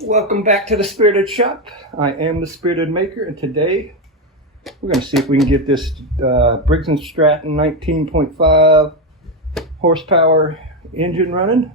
Welcome back to the Spirited Shop. I am the Spirited Maker, and today we're going to see if we can get this Briggs and Stratton 19.5 horsepower engine running.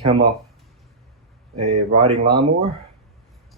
Come off a riding lawnmower,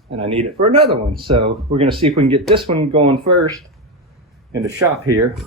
and I need it for another one. So we're going to see if we can get this one going first in the shop here.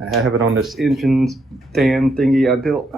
I have it on this engine stand thingy I built,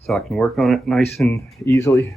so I can work on it nice and easily.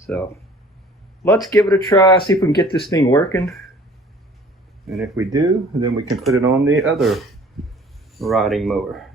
So let's give it a try, see if we can get this thing working. And if we do, then we can put it on the other riding mower.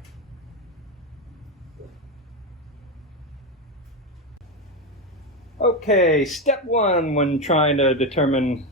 Okay, step one when trying to determine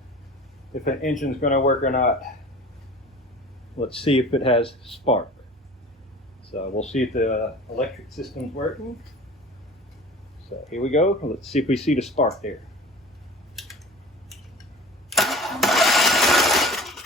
if an engine's going to work or not. Let's see if it has spark. So we'll see if the electric system's working. So here we go. Let's see if we see the spark there.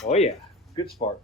Oh yeah, good spark.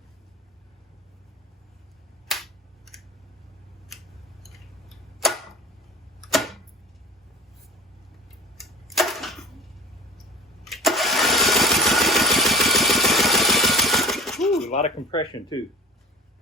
Ooh, a lot of compression too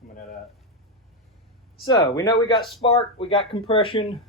coming out of that. So we know we got spark, we got compression.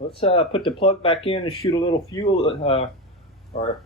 Let's put the plug back in and shoot a little fuel or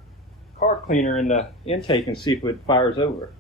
carb cleaner in the intake and see if it fires over.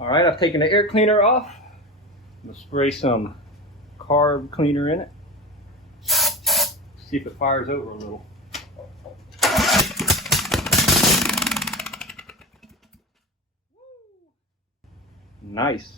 All right, I've taken the air cleaner off. I'm gonna spray some carb cleaner in it. See if it fires over a little. Nice.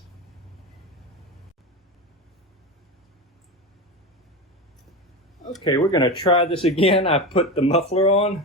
Okay, we're going to try this again. I put the muffler on.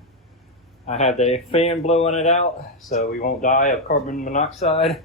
I have the fan blowing it out so we won't die of carbon monoxide.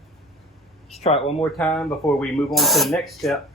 Let's try it one more time before we move on to the next step,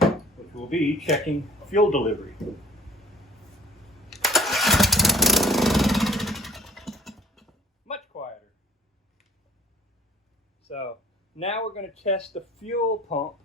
which will be checking fuel delivery. Much quieter. So now we're going to test the fuel pump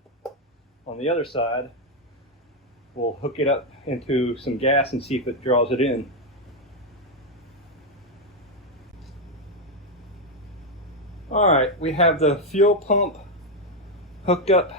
on the other side. We'll hook it up into some gas and see if it draws it in. Alright, we have the fuel pump hooked up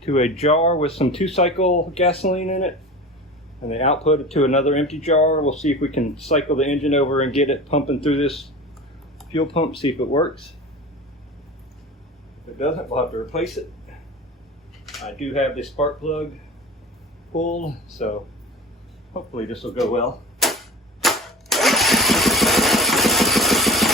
to a jar with some 2-cycle gasoline in it, and the output to another empty jar. We'll see if we can cycle the engine over and get it pumping through this fuel pump, see if it works. If it doesn't, we'll have to replace it. I do have the spark plug pulled, so hopefully this will go well. Yeah,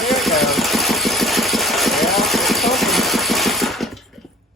there it goes. Yeah, it's pumping.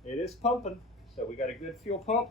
It is pumping, so we got a good fuel pump.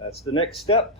That's the next step.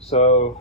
So,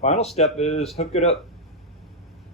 final step is hook it up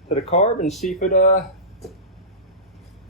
to the carb and see if it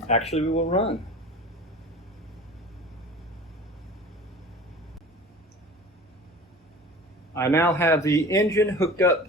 actually we will run. I now have the engine hooked up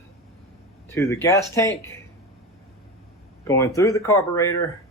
to the gas tank, going through the carburetor,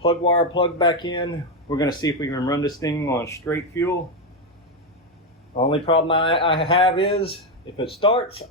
plug wire plugged back in. We're going to see if we can run this thing on straight fuel. The only problem I have is if it starts, the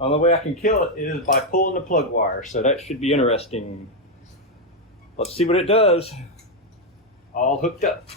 only way I can kill it is by pulling the plug wire, so that should be interesting. Let's see what it does. All hooked up.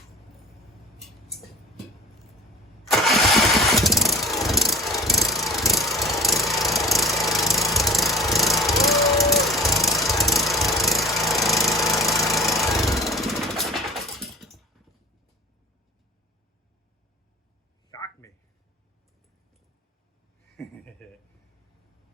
Shocked me.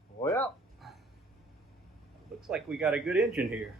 Well, looks like we got a good engine here.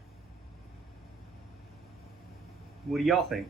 What do y'all think?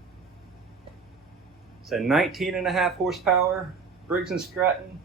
It's a 19.5 horsepower Briggs and Stratton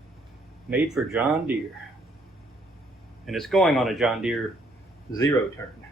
made for John Deere. And it's going on a John Deere 0-turn.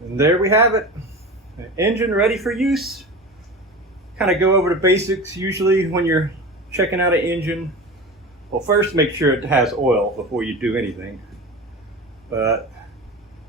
And there we have it. An engine ready for use. Kind of go over the basics usually when you're checking out an engine. Well, first make sure it has oil before you do anything. But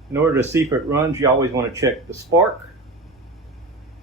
In order to see if it runs, you always want to check the spark,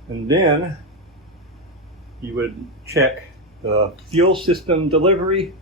and then you would check the fuel system delivery.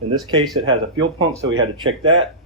In this case, it has a fuel pump, so we had to check that.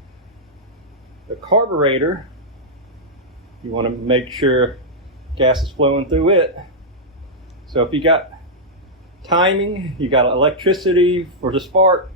The carburetor, you want to make sure gas is flowing through it. So if you got timing, you got electricity for the spark,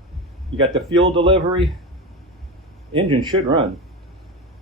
you got the fuel delivery, engine should run.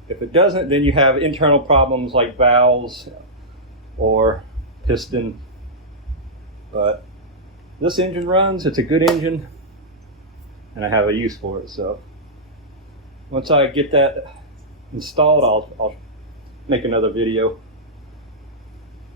If it doesn't, then you have internal problems like valves or piston. But this engine runs, it's a good engine, and I have a use for it. So once I get that installed, I'll make another video.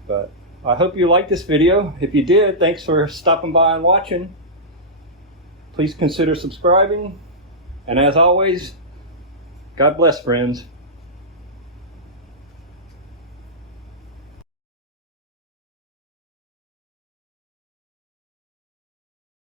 But I hope you liked this video. If you did, thanks for stopping by and watching. Please consider subscribing. And as always, God bless, friends.